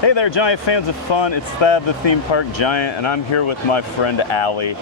Hey there, Giant fans of fun. It's Thad, the theme park giant, and I'm here with my friend Allie.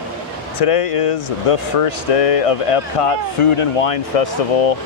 Today is the first day of EPCOT Food and Wine Festival.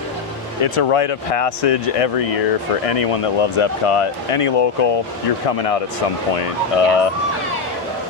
It's a rite of passage every year for anyone that loves EPCOT. Any local, you're coming out at some point.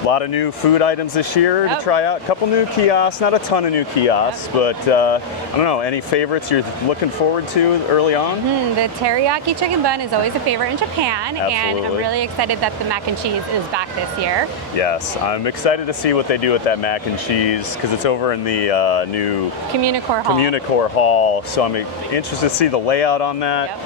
A lot of new food items this year to try out. A couple new kiosks, not a ton of new kiosks, but I don't know, any favorites you're looking forward to early on? The teriyaki chicken bun is always a favorite in Japan, and I'm really excited that the mac and cheese is back this year. Yes, I'm excited to see what they do with that mac and cheese because it's over in the new Communicore Hall. So I'm interested to see the layout on that.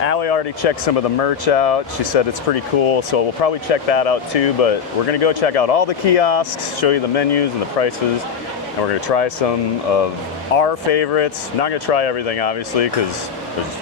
Allie already checked some of the merch out. She said it's pretty cool, so we'll probably check that out too, but we're gonna go check out all the kiosks, show you the menus and the prices, and we're gonna try some of our favorites. Not gonna try everything, obviously, because there's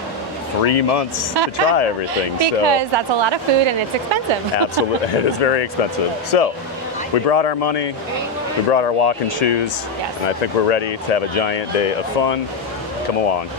3 months to try everything. Because that's a lot of food and it's expensive. Absolutely, it is very expensive. So, we brought our money, we brought our walking shoes, and I think we're ready to have a giant day of fun. Come along.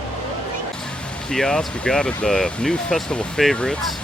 Kiosk, we got the new festival favorites.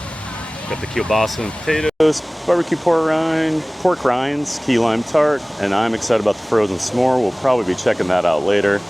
Got the kielbasa and potatoes, barbecue pork rinds, key lime tart, and I'm excited about the frozen s'more. We'll probably be checking that out later.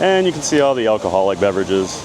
And you can see all the alcoholic beverages.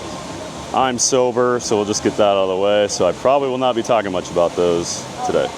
I'm sober, so we'll just get that out of the way. So I probably will not be talking much about those today.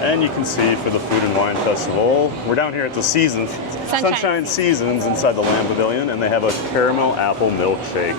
And you can see for the Food and Wine Festival, we're down here at the Sunshine Seasons inside the Lamb Pavilion, and they have a caramel apple milkshake.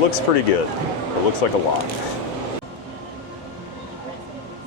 Looks pretty good. It looks like a lot.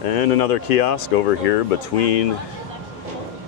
And another kiosk over here between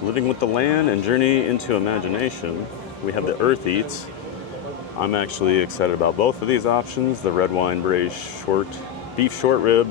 Living with the Land and Journey into Imagination. We have the Earth Eats. I'm actually excited about both of these options, the red wine braised beef short rib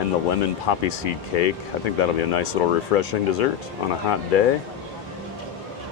and the lemon poppy seed cake. I think that'll be a nice little refreshing dessert on a hot day.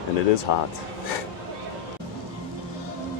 And it is hot.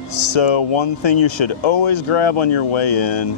So one thing you should always grab on your way in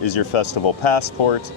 is your festival passport.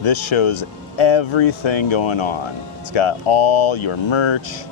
This shows everything going on. It's got all your merch,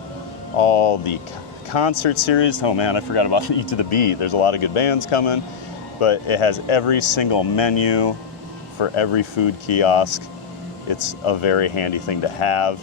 all the concert series. Oh man, I forgot about Eat to the Beat. There's a lot of good bands coming, but it has every single menu for every food kiosk. It's a very handy thing to have.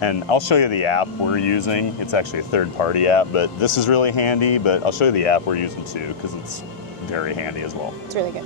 And I'll show you the app we're using. It's actually a third-party app, but this is really handy, but I'll show you the app we're using too, because it's very handy as well. It's really good.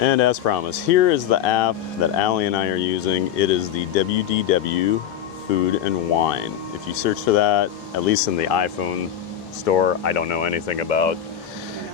And as promised, here is the app that Allie and I are using. It is the WDW Food and Wine. If you search for that, at least in the iPhone store, I don't know anything about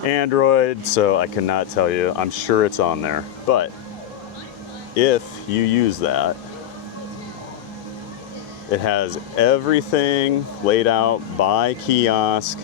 Android, so I cannot tell you. I'm sure it's on there. But if you use that, it has everything laid out by kiosk.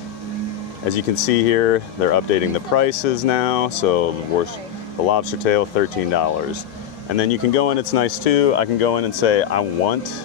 As you can see here, they're updating the prices now. So the lobster tail, $13. And then you can go in, it's nice too. I can go in and say, I want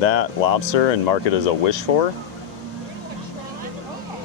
that lobster and mark it as a wish for.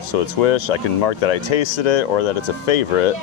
So it's wish, I can mark that I tasted it or that it's a favorite.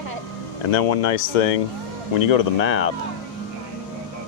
And then one nice thing, when you go to the map,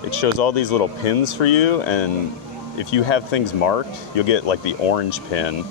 it shows all these little pins for you, and if you have things marked, you'll get like the orange pin,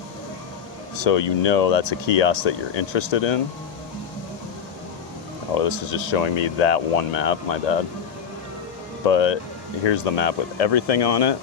so you know that's a kiosk that you're interested in. Oh, this is just showing me that one map, my bad. But here's the map with everything on it.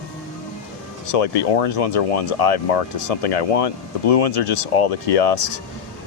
So like the orange ones are ones I've marked as something I want. The blue ones are just all the kiosks.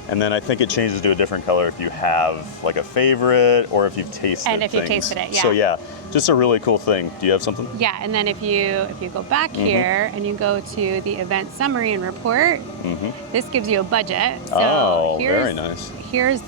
And then I think it changes to a different color if you have like a favorite or if you've tasted And if you've tasted it, yeah. So yeah, just a really cool thing. Do you have something? Yeah, and then if you go back here and you go to the event summary and report, this gives you a budget. So very nice. Here's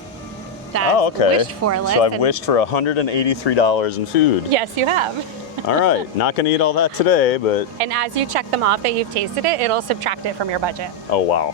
that wished for list. So I've wished for $183 in food. Yes, you have. All right, not gonna eat all that today, but. And as you check them off that you've tasted it, it'll subtract it from your budget. Oh wow.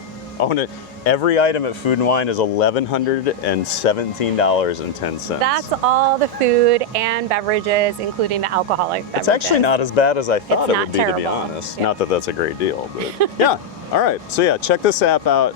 Every item at Food and Wine is $1,117.10. That's all the food and beverages, incling the alcoholic beverages. It's actually not as bad as I thought it would be, terrible. to be honest. Yeah. Not that that's a great deal, but yeah. All right, so yeah, check this app out.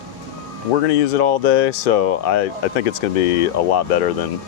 We're gonna use it all day, so I think it's gonna be a lot better than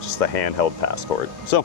just the handheld passport. So,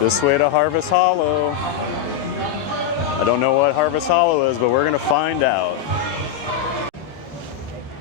this way to Harvest Hollow. I don't know what Harvest Hollow is, but we're gonna find out.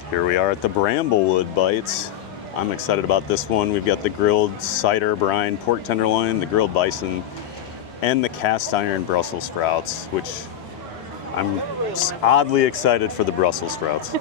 Here we are at the Bramblewood Bites. I'm excited about this one. We've got the grilled cider brine pork tenderloin, the grilled bison, and the cast iron Brussels sprouts, which I'm oddly excited for the Brussels sprouts.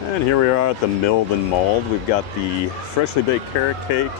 And here we are at the Milled and Mulled. We've got the freshly baked carrot cake,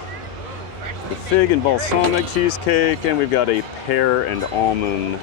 the fig and balsamic cheesecake, and we've got a pear and almond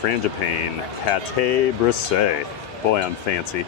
frangipane pâté brisée. Boy, I'm fancy.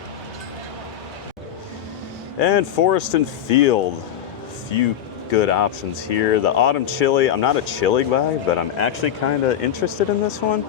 And Forest and Field, few good options here. The autumn chili, I'm not a chili guy, but I'm actually kind of interested in this one.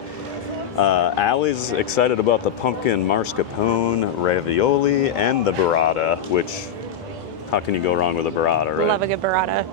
Allie's excited about the pumpkin mascarpone ravioli and the burrata, which, how can you go wrong with a burrata, right? Love a good burrata.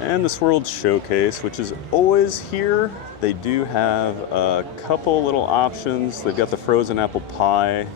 And the Swirled Showcase, which is always here. They do have a couple little options. They've got the frozen apple pie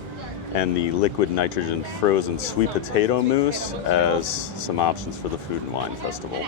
and the liquid nitrogen frozen sweet potato mousse as some options for the Food and Wine Festival.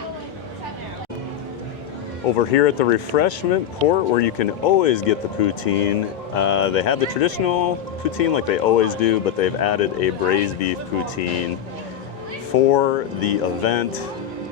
Over here at the refreshment port, where you can always get the poutine, they have the traditional poutine like they always do, but they've added a braised beef poutine for the event.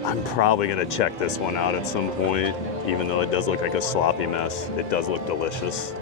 I'm probably gonna check this one out at some point, even though it does look like a sloppy mess. It does look delicious.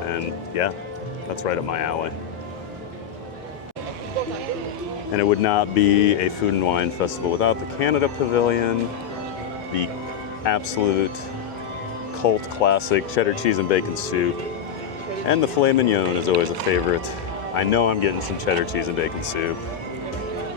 And yeah, that's right up my alley. And it would not be a Food and Wine Festival without the Canada Pavilion, the absolute cult classic cheddar cheese and bacon soup, and the filet mignon is always a favorite. I know I'm getting some cheddar cheese and bacon soup.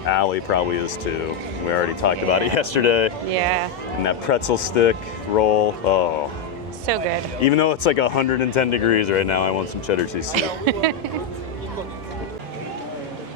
Allie probably is too. We already talked about it yesterday. Yeah. And that pretzel stick roll, oh. So good. Even though it's like 110 degrees right now, I want some cheddar cheese soup.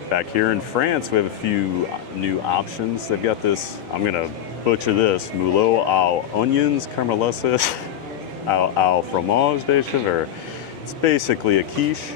Back here in France, we have a few new options. They've got this, I'm gonna butcher this, moulot aux onions caramelesses au fromage de chèvre. It's basically a quiche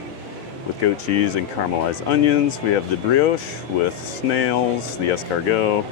with goat cheese and caramelized onions. We have the brioche with snails, the escargot,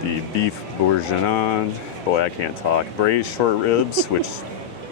the beef bourguignon, boy I can't talk, braised short ribs, which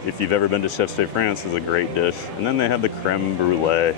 if you've ever been to Chefs de France is a great dish. And then they have the creme brulee.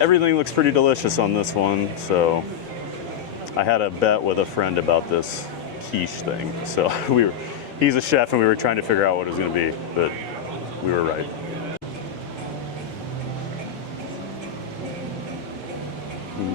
Everything looks pretty delicious on this one, so I had a bet with a friend about this quiche thing. So he's a chef and we were trying to figure out what it was gonna be, but we were right.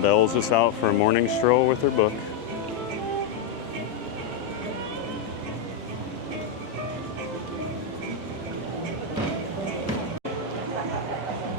Belle's just out for a morning stroll with her book.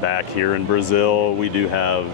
Back here in Brazil, we do have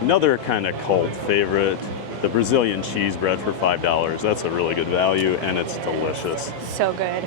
another kind of cult favorite, the Brazilian cheese bread for $5. That's a really good value, and it's delicious. So good.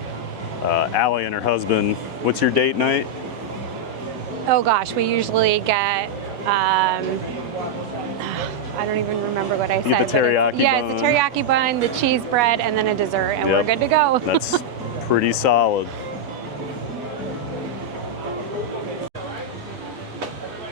Allie and her husband, what's your date night? Oh gosh, we usually get, I don't even remember what I said. You get the teriyaki bun. Yeah, it's a teriyaki bun, the cheese bread, and then a dessert, and we're good to go. That's pretty solid.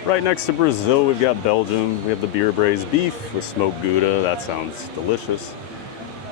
Right next to Brazil, we've got Belgium. We have the beer braised beef with smoked Gouda. That sounds delicious.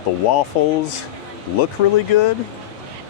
The waffles look really good.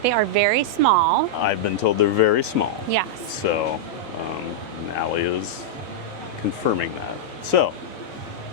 They are very small. I've been told they're very small. Yes. So, and Allie is confirming that. So,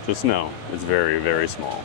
just know, it's very, very small.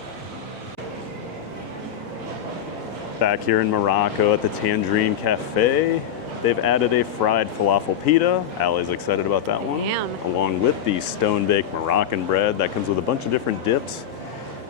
Back here in Morocco at the Tangerine Cafe, they've added a fried falafel pita. Allie's excited about that one. Damn. Along with the stone-baked Moroccan bread that comes with a bunch of different dips.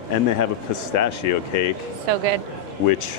And they have a pistachio cake. So good. Which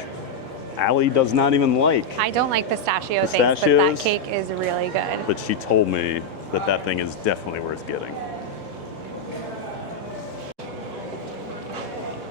Allie does not even like. I don't like pistachio things, but that cake is really good. But she told me that that thing is definitely worth getting.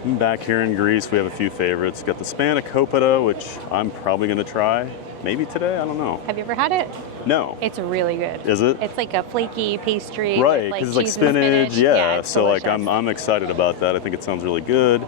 And back here in Greece, we have a few favorites. Got the spanakopita, which I'm probably gonna try. Maybe today, I don't know. Have you ever had it? No. It's really good. Is it? It's like a flaky pastry. Right, because it's like spinach. Yeah, it's so delicious. like I'm excited about that. I think it sounds really good.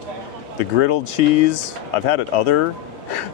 The griddled cheese, I've had at other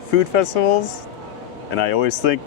food festivals, and I always think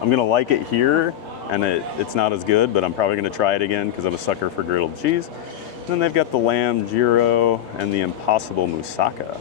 I'm gonna like it here, and it's not as good, but I'm probably gonna try it again because I'm a sucker for griddled cheese. And then they've got the lamb gyro and the impossible moussaka.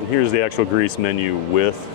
And here's the actual Greece menu with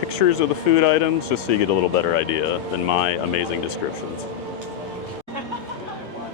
pictures of the food items, just so you get a little better idea than my amazing descriptions.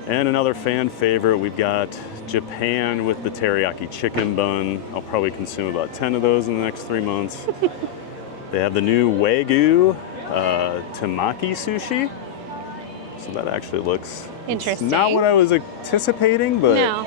And another fan favorite, we've got Japan with the teriyaki chicken bun. I'll probably consume about 10 of those in the next 3 months. They have the new Wagyu temaki sushi. So that actually looks Interesting. not what I was anticipating, but No.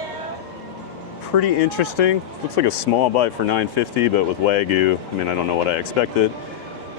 pretty interesting. Looks like a small bite for $9.50, but with Wagyu, I mean, I don't know what I expected.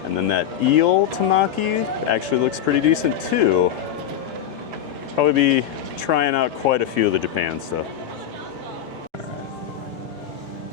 And then that eel temaki actually looks pretty decent too. Probably be trying out quite a few of the Japan stuff.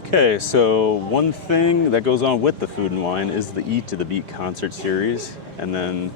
Okay, so one thing that goes on with the Food and Wine is the Eat to the Beat concert series. And then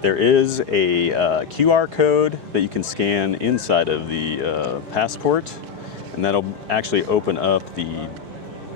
there is a QR code that you can scan inside of the passport, and that'll actually open up the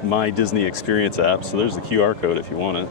My Disney Experience app. So there's the QR code if you want it.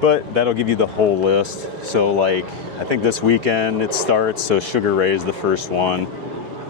But that'll give you the whole list. So like, I think this weekend it starts, so Sugar Ray's the first one.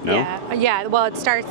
No? Yeah. Well, it starts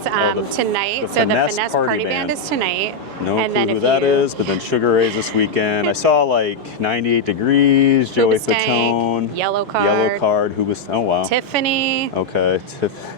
tonight. So the Finesse Party Band is tonight. No clue who that is, but then Sugar Ray's this weekend. I saw like 98 Degrees, Joey Fatone, Yellow Card, oh wow. Tiffany. Okay,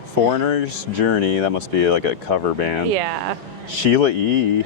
Foreigner's Journey, that must be like a cover band. Yeah. Sheila E.,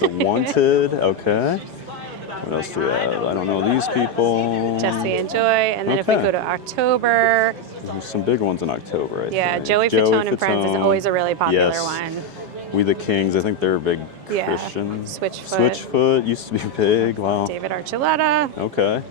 The Wanted, okay. What else do we have? I don't know these people. Jesse and Joy. And then if we go to October. There's some big ones in October, I think. Joey Fatone and Friends is always a really popular one. We the Kings, I think they're a big Christian. Switchfoot used to be big, wow. David Archuleta. Okay.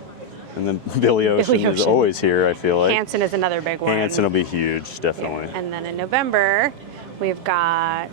And then Billy Ocean is always here, I feel like. Hanson is another big one. Hanson will be huge, definitely. Yeah. And then in November, we've got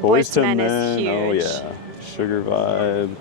Boys to Men is huge. Oh yeah. Sugar Vibe.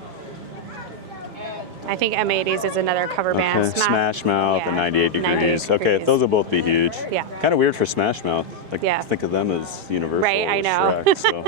I think M80s is another cover band. Smash Mouth and 98 Degrees. Okay, those will both be huge. Yeah. Kind of weird for Smash Mouth. Think of them as Universal. Right, I know. Shrek, so.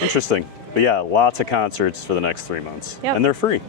Interesting. But yeah, lots of concerts for the next 3 months. Yep. And they're free.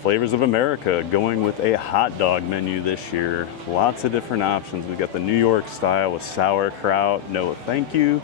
Flavors of America going with a hot dog menu this year. Lots of different options. We've got the New York style with sauerkraut, no thank you.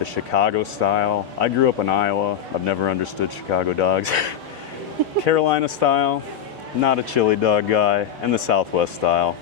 The Chicago style. I grew up in Iowa. I've never understood Chicago dogs. Carolina style, not a chili dog guy. And the Southwest style.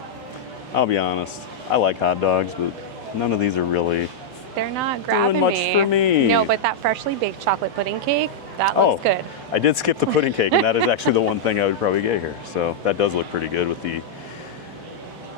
I'll be honest, I like hot dogs, but none of these are really They're not grabbing doing much for me. No, but that freshly baked chocolate pudding cake, that looks good. I did skip the pudding cake, and that is actually the one thing I would probably get here. So that does look pretty good with the,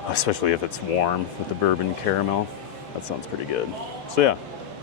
especially if it's warm with the bourbon caramel. That sounds pretty good. So yeah.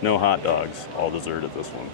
No hot dogs, all dessert at this one.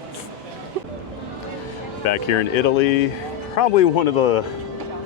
Back here in Italy, probably one of the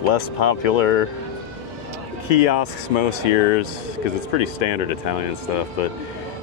less popular kiosks most years, because it's pretty standard Italian stuff, but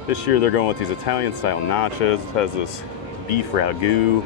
this year they're going with these Italian style nachos. It has this beef ragu,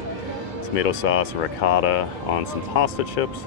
tomato sauce, ricotta on some pasta chips.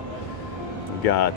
We've got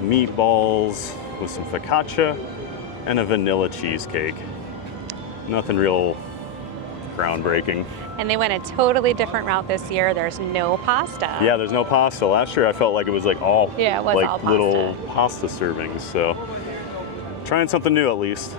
meatballs with some focaccia and a vanilla cheesecake. Nothing real groundbreaking. And they went a totally different route this year. There's no pasta. Yeah, there's no pasta. Last year I felt like it was like all all little pasta servings. So trying something new at least.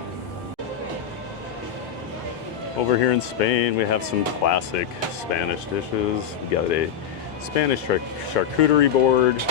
Over here in Spain, we have some classic Spanish dishes. We got a Spanish charcuterie board,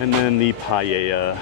and then the paella.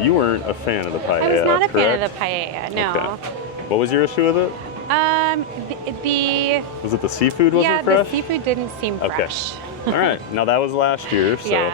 You weren't a fan of the paella, I was not a correct? fan of the paella, no. Okay. What was your issue with it? Was it the seafood wasn't fresh? The seafood didn't seem fresh. All right. Now that was last year, so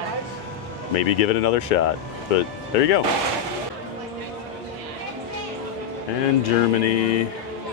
maybe give it another shot. But there you go. And Germany.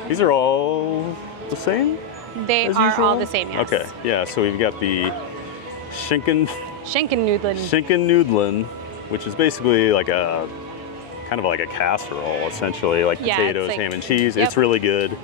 These are all the same? They are usual? all the same, yes. Okay. Yeah, so we've got the Schinkennudeln, which is basically like a kind of like a casserole, essentially, like potatoes, ham and cheese. It's really good.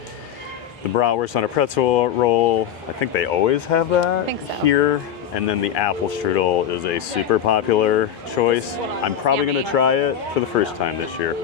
The bratwurst on a pretzel roll, I think they always have that here. And then the apple strudel is a super popular choice. I'm probably going to try it for the first time this year.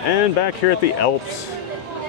And back here at the Alps,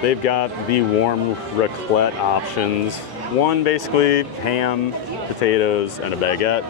they've got the warm raclette options. One basically ham, potatoes, and a baguette.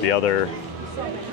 The other,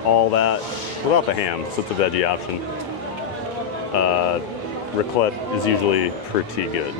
all that without the ham, so it's a veggie option. raclette is usually pretty good.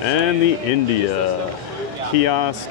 And the India kiosk.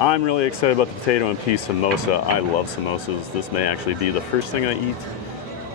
I'm really excited about the potato and pea samosa. I love samosas. This may actually be the first thing I eat.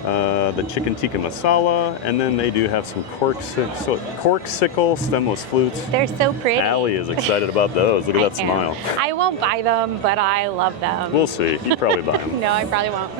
The chicken tikka masala, and then they do have some corksicle stemless flutes. They're so pretty. Allie is excited about those. Look at that smile. I won't buy them, but I love them. We'll see. You probably buy them. No, I probably won't.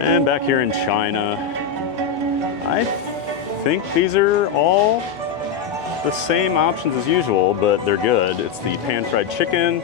And back here in China, I think these are all the same options as usual, but they're good. It's the pan-fried chicken.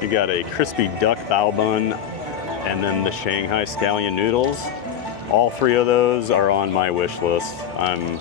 You got a crispy duck bao bun, and then the Shanghai scallion noodles. All three of those are on my wish list. I'm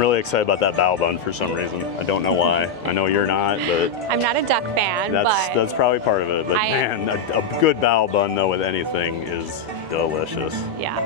really excited about that bao bun for some reason. I don't know why. I know you're not, but I'm not a duck fan, that's probably part of it. But man, a good bao bun though with anything is delicious. Yeah.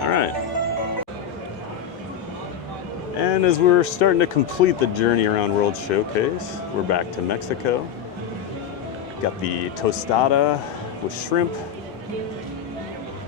All right. And as we're starting to complete the journey around World Showcase, we're back to Mexico. Got the tostada with shrimp.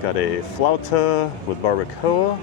Got a flauta with barbacoa.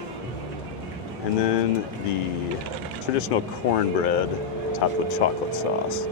And then the traditional cornbread topped with chocolate sauce.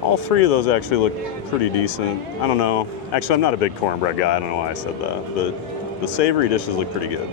All three of those actually look pretty decent. I don't know. Actually, I'm not a big cornbread guy. I don't know why I said that. But the savory dishes look pretty good.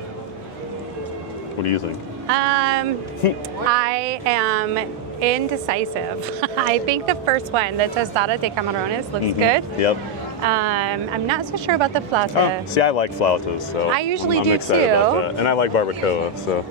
What do you think? I am indecisive. I think the first one, the tostada de camarones, looks good. Yep. I'm not so sure about the flauta. Oh, see, I like flautas, so I usually I'm do excited too. about that. And I like barbacoa, so.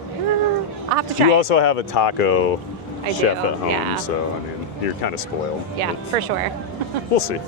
I'll have to try. You also have a taco chef do, at home, yeah. so I mean, you're kind of spoiled. Yeah, for sure. We'll see.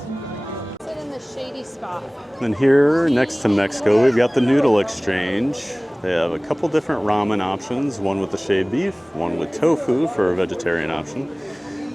Sit in the shady spot. And here, next to Mexico, we've got the noodle exchange. They have a couple different ramen options, one with the shaved beef, one with tofu for a vegetarian option,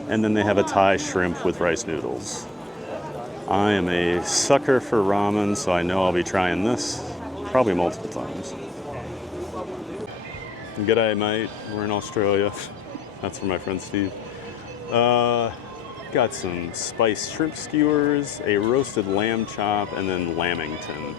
and then they have a Thai shrimp with rice noodles. I am a sucker for ramen, so I know I'll be trying this probably multiple times. G'day, mate. We're in Australia. That's for my friend Steve. Got some spiced shrimp skewers, a roasted lamb chop, and then lamington.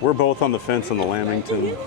We're both on the fence on the lamington.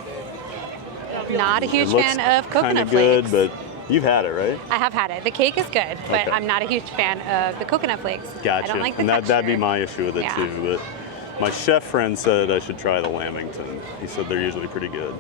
Not a huge fan of coconut flakes. flakes. But you've had it, right? I have had it. The cake is good, but Okay. I'm not a huge fan of the coconut flakes. Gotcha. I don't like the and texture. that'd be my issue with it too. But my chef friend said I should try the lamington. He said they're usually pretty good.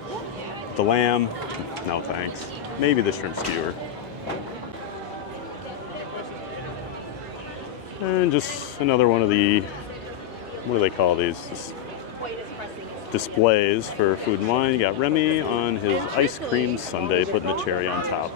The lamb, no thanks. Maybe the shrimp skewer. And just another one of the, what do they call these? Displays for food and wine. You got Remy on his ice cream sundae, putting the cherry on top.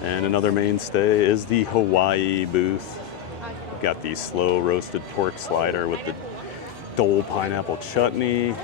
And another mainstay is the Hawaii booth. Got the slow roasted pork slider with the Dole pineapple chutney.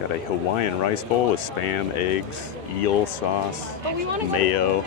Got a Hawaiian rice bowl with Spam, eggs, eel sauce, mayo.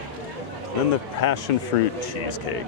Then the passion fruit cheesecake.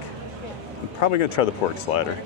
I'm probably gonna try the pork slider.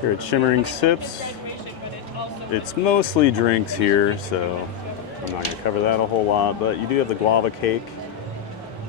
Here at Shimmering Sips, it's mostly drinks here, so I'm not gonna cover that a whole lot, but you do have the guava cake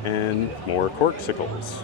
and more corksicles.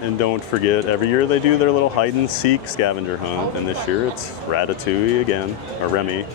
And don't forget, every year they do their little hide and seek scavenger hunt, and this year it's Ratatouille again, or Remy.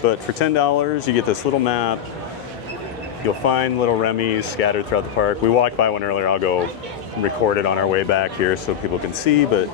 But for $10, you get this little map. You'll find little Remy's scattered throughout the park. We walked by one earlier. I'll go record it on our way back here so people can see, but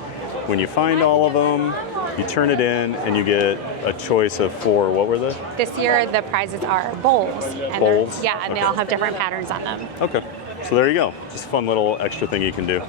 when you find all of them, you turn it in and you get a choice of 4, what were they? This year the prizes are bowls. And Bowls? Yeah, and they all have different patterns on them. Okay, so there you go. Just a fun little extra thing you can do.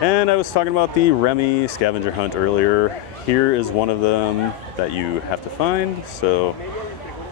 And I was talking about the Remy scavenger hunt earlier. Here is one of them that you have to find. So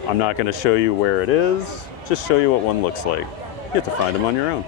I'm not gonna show you where it is, just show you what one looks like. You have to find them on your own.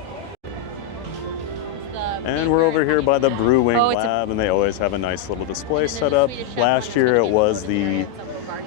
And we're over here by the Brewing Lab, and they always have a nice little display set up. Last year it was the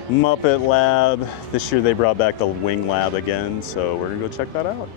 Muppet Lab. This year they brought back the Wing Lab again, so we're gonna go check that out.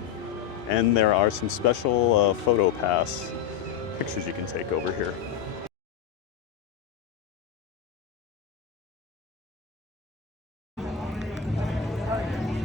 And there are some special photo pass pictures you can take over here.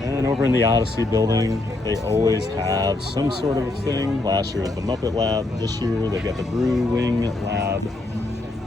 And over in the the Odyssey building, they always have some sort of a thing. Last year was the Muppet Lab. This year they've got the Brew Wing Lab.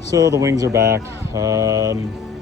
So the wings are back.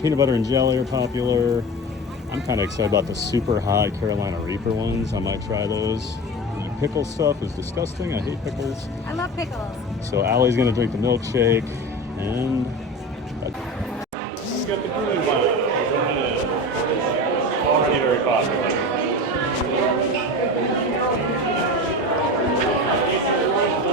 Peanut butter and jelly are popular. I'm kind of excited about the super high Carolina Reaper ones. I might try those. The pickle stuff is disgusting. I hate pickles. I love pickles. So Allie's gonna drink the milkshake, and got the brewing wine. Already very popular.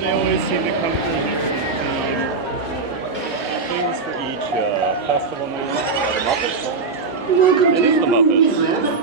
They always seem to come through things for each festival now. The Muppets? Welcome It is the Muppets.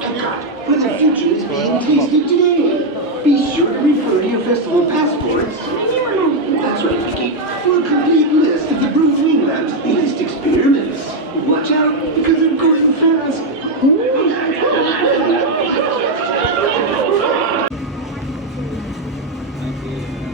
EPCOT, where the future is being tasted today. Be sure to refer to your festival passports. That's right, Mickey. For a complete list of the Brew Wing Lab's latest experiments. Watch out, because they're going fast.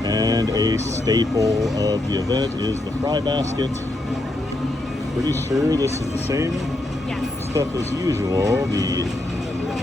And a staple of the event is the fry basket. Pretty sure this is the same stuff as usual. The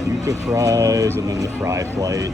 yuca fries and then the fry flight.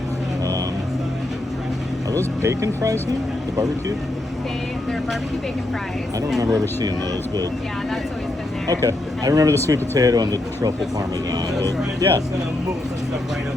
Are those bacon fries here? The barbecue? They're barbecue bacon fries. I don't remember ever seeing those, but Yeah, that's always been there. okay. I remember the sweet potato and the truffle parmesan, but yeah,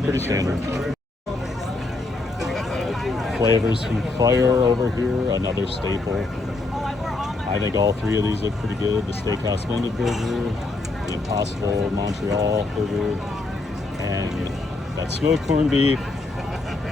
pretty standard. Flavors from Fire over here, another staple. I think all three of these look pretty good. The Steakhouse Blended Burger, the Impossible Montreal Burger, and that smoked corned beef.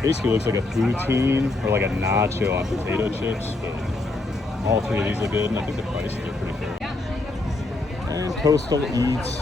Basically looks like a poutine or like a nacho on potato chips, but all three of these look good, and I think the prices are pretty fair. And Coastal Eats,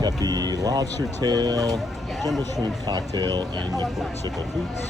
got the lobster tail, jumbo shrimp cocktail, and the corksicle boots.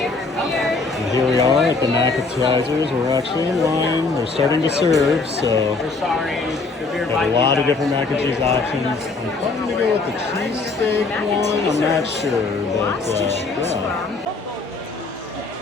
And here we are at the Macatizers. We're actually in line. They're starting to serve, so we have a lot of different mac and cheese options. I'm probably going to go with the cheesesteak one. I'm not sure, but yeah.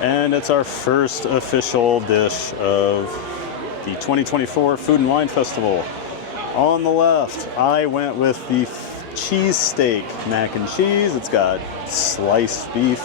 And it's our first official dish of the 2024 Food and Wine Festival. On the left, I went with the cheesesteak mac and cheese. It's got sliced beef,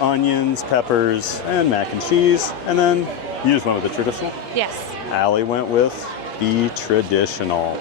onions, peppers, and mac and cheese. And then you just went with the traditional? Yes. Allie went with the traditional.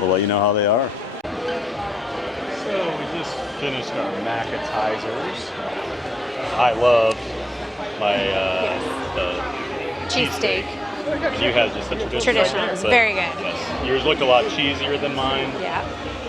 We'll let you know how they are. So we just finished our Macatizers. I love my Cheesesteak. You had just a traditional. Traditional. It's very good. Yes. Yours looked a lot cheesier than mine. Yeah.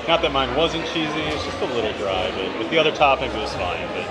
Not that mine wasn't cheesy, it's just a little dry, but with the other toppings it was fine. But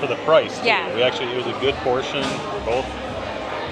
for the price, too, Yeah. it was a good portion. We're both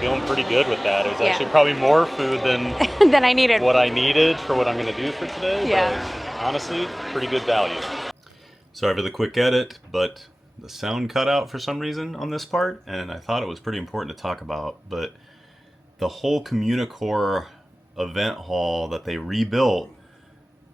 feeling pretty good with that. It was Yeah. actually probably more food than Than I needed. what I needed for what I'm going to do for today. Yeah. But honestly, pretty good value. Sorry for the quick edit, but the sound cut out for some reason on this part, and I thought it was pretty important to talk about. But the whole Communicore event hall that they rebuilt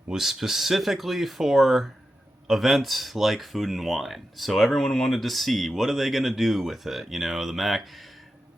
was specifically for events like Food and Wine. So everyone wanted to see, what are they going to do with it? You know, the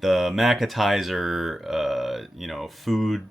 Macatizer, food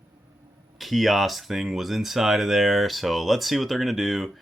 kiosk thing was inside of there. So let's see what they're going to do.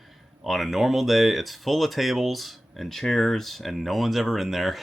On a normal day, it's full of tables and chairs and no one's ever in there.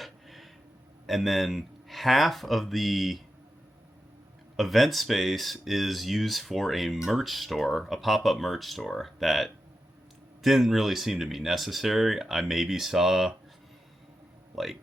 And then half of the event space is used for a merch store, a pop-up merch store that didn't really seem to be necessary. I maybe saw like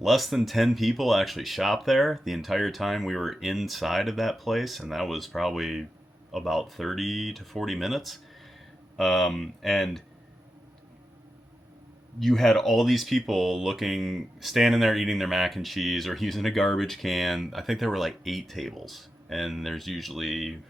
less than 10 people actually shop there the entire time we were inside of that place, and that was probably about 30 to 40 minutes. And you had all these people standing there eating their mac and cheese or using a garbage can. I think there were like 8 tables, and there's usually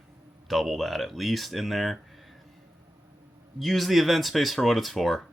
double that at least in there. use the event space for what it's for.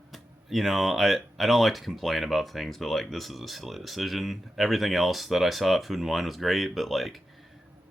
You know, I don't like to complain about things, but like this is a silly decision. Everything else that I saw at Food and Wine was great, but like,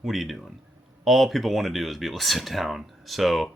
what are you doing? All people want to do is be able to sit down. So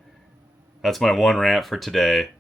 that's my one rant for today.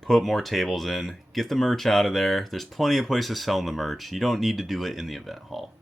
Put more tables in, get the merch out of there. There's plenty of places selling the merch. You don't need to do it in the event hall.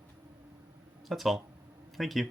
That's all. Thank you.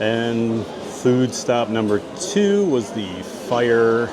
And food stop number 2 was the fire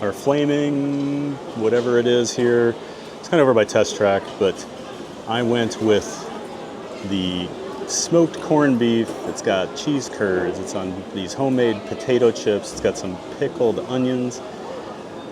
or flaming, whatever it is here. It's kind of over by Test Track, but I went with the smoked corned beef. It's got cheese curds. It's on these homemade potato chips. It's got some pickled onions.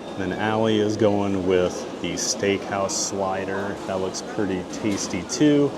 And then Allie is going with the steakhouse slider. That looks pretty tasty too.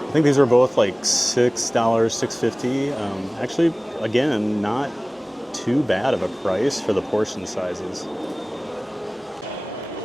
I think these were both like $6, $6.50. Actually, again, not too bad of a price for the portion sizes.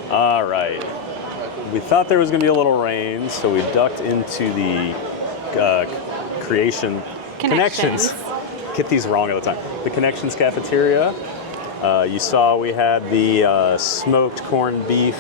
All right. We thought there was going to be a little rain, so we ducked into the Connections. Get these wrong all the time. The Connections cafeteria. You saw we had the smoked corned beef.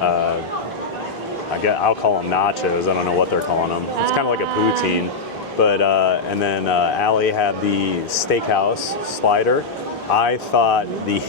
I'll call them nachos. I don't know what they're calling them. It's kind of like a poutine. But and then Allie had the steakhouse slider. I thought the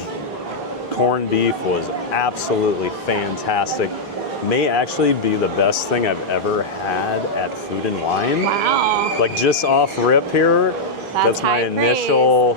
corned beef was absolutely fantastic. May actually be the best thing I've ever had at Food and Wine. Wow. Like just off rip here, that's my initial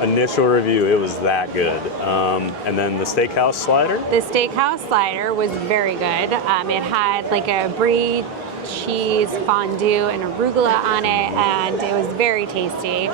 review. It was that good. And then the steakhouse slider? The steakhouse slider was very good. It had like a brie cheese fondue and arugula on it, and it was very tasty.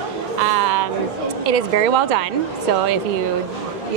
It is very well done. So if you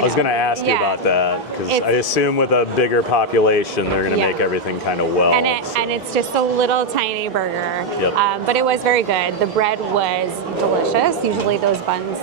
I was going to ask you about that, because I assume with a bigger population, they're going to make everything kind of well. And it's just a little tiny burger. Yep. But it was very good. The bread was delicious. Usually those buns...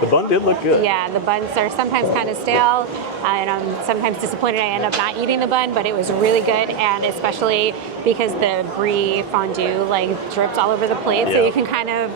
the bun did look good. Yeah, the buns are sometimes kind of stale, and I'm sometimes disappointed I end up not eating the bun, but it was really good, and especially because the brie fondue like dripped all over the plate, so you can kind of,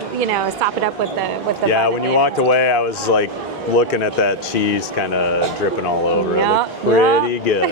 sop it up with the Yeah, bun when you walked away, I was like looking at that cheese kind of dripping all over. It looked pretty good.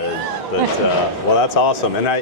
But well, that's awesome. And I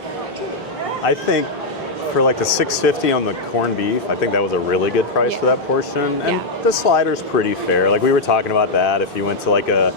think for like the $6.50 on the corned beef, I think that was a really good price for that portion. And the slider's pretty fair. Like we were talking about that. If you went to like a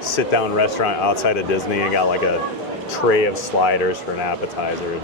sit-down restaurant outside of Disney and got like a tray of sliders for an appetizer, it'd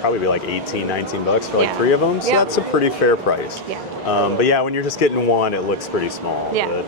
probably be like $18, $19 for like 3 of them. So that's a pretty fair price. But yeah, when you're just getting one, it looks pretty small. But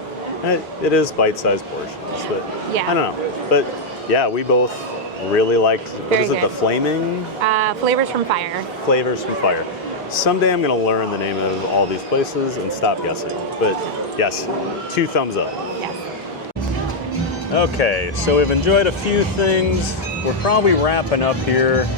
it is bite-sized portions. But I don't know. But yeah, we both really liked, what is it, the flaming? Flavors from Fire. Flavors from Fire. Someday I'm going to learn the name of all these places and stop guessing. But yes, 2 thumbs up. Yes. Okay, so we've enjoyed a few things. We're probably wrapping up here.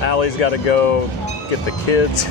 Allie's got to go get the kids.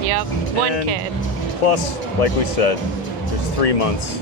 Yep, one kid. Plus, like we said, there's 3 months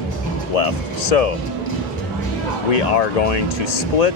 left. So we are going to split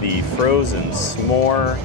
the frozen s'more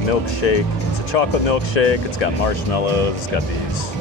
milkshake. It's a chocolate milkshake. It's got marshmallows. It's got these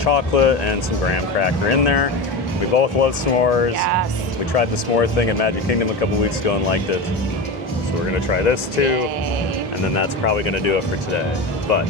chocolate and some graham cracker in there. We both love s'mores. Yes. We tried the s'more thing at Magic Kingdom a couple weeks ago and liked it. So we're gonna try this too. Yay. And then that's probably gonna do it for today. But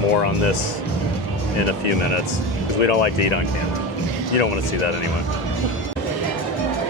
more on this in a few minutes, because we don't like to eat on camera. You don't want to see that anyway.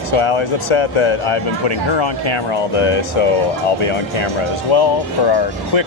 So Allie's upset that I've been putting her on camera all day, so I'll be on camera as well for our quick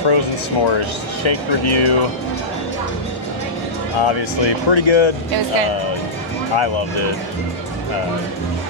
frozen s'mores shake review. Obviously pretty good. It was good. I loved it.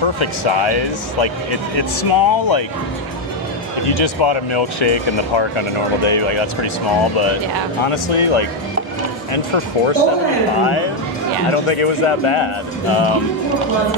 Perfect size. Like it's small. Like if you just bought a milkshake in the park on a normal day, like that's pretty small. But honestly, like, and for $4.75. I don't think it was that bad.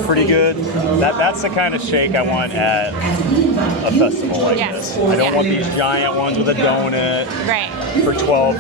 Pretty good. That's the kind of shake I want at a festival like this. I don't want these giant ones with a donut for $12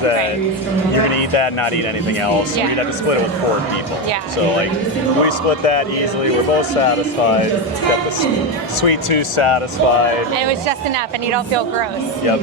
that you're going to eat that and not eat anything else. Or you'd have to split it with 4 people. So like we split that easily. We're both satisfied. Got the sweet tooth satisfied. And it was just enough and you don't feel gross. Yep.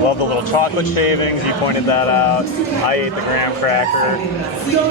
Love the little chocolate shavings. You pointed that out. I ate the graham cracker.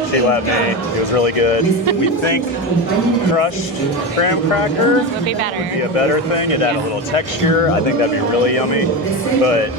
She let me. It was really good. We think crushed graham cracker Would be better. would be a better thing. It had a little texture. I think that'd be really yummy. But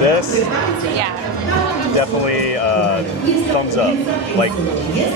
this, Yeah. definitely thumbs up. Like,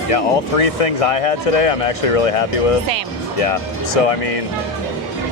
yeah, all three things I had today, I'm actually really happy with. Same. Yeah. So I mean,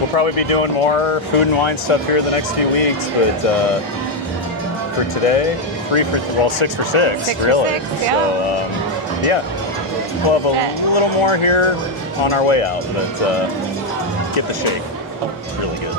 we'll probably be doing more food and wine stuff here the next few weeks, but for today, 6 for 6, 6 for really. 6, yeah. So yeah, we'll have a little more here on our way out, but get the shake. It's really good.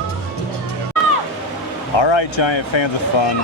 All right, giant fans of fun.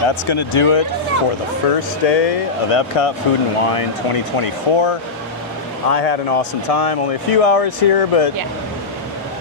That's going to do it for the first day of EPCOT Food and Wine 2024. I had an awesome time. Only a few hours here, but Yeah.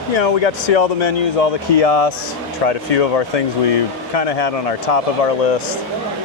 you know, we got to see all the menus, all the kiosks, tried a few of our things we kind of had on our top of our list.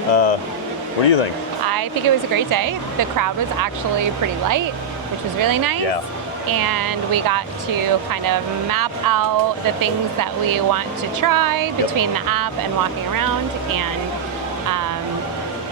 What do you think? I think it was a great day. The crowd was actually pretty light, which was really nice. Yeah. And we got to kind of map out the things that we want to try between the app and walking around. And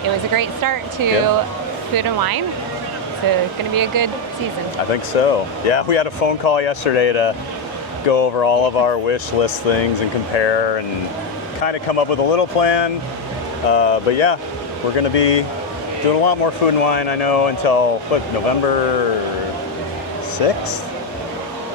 it was a great start to food and wine. So it's going to be a good season. I think so. Yeah, we had a phone call yesterday to go over all of our wish list things and compare and kind of come up with a little plan. But yeah, we're going to be doing a lot more food and wine, I know, until, November 6th?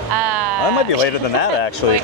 That might be later than that, actually. Wait,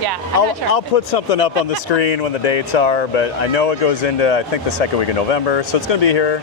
yeah, I'm not sure. I'll put something up on the screen when the dates are, but I know it goes into, I think, the second week of November, so it's going to be here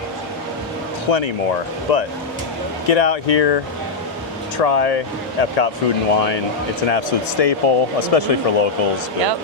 plenty more. But get out here, try EPCOT Food and Wine. It's an absolute staple, especially for locals. But,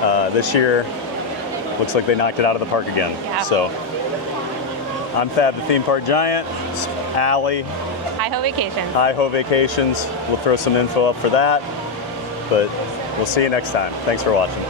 Yep. this year, looks like they knocked it out of the park again. Yeah. So, I'm Thad, the theme park giant. It's Allie, Hi-Ho Vacations. Hi-Ho Vacations. We'll throw some info up for that, but we'll see you next time. Thanks for watching.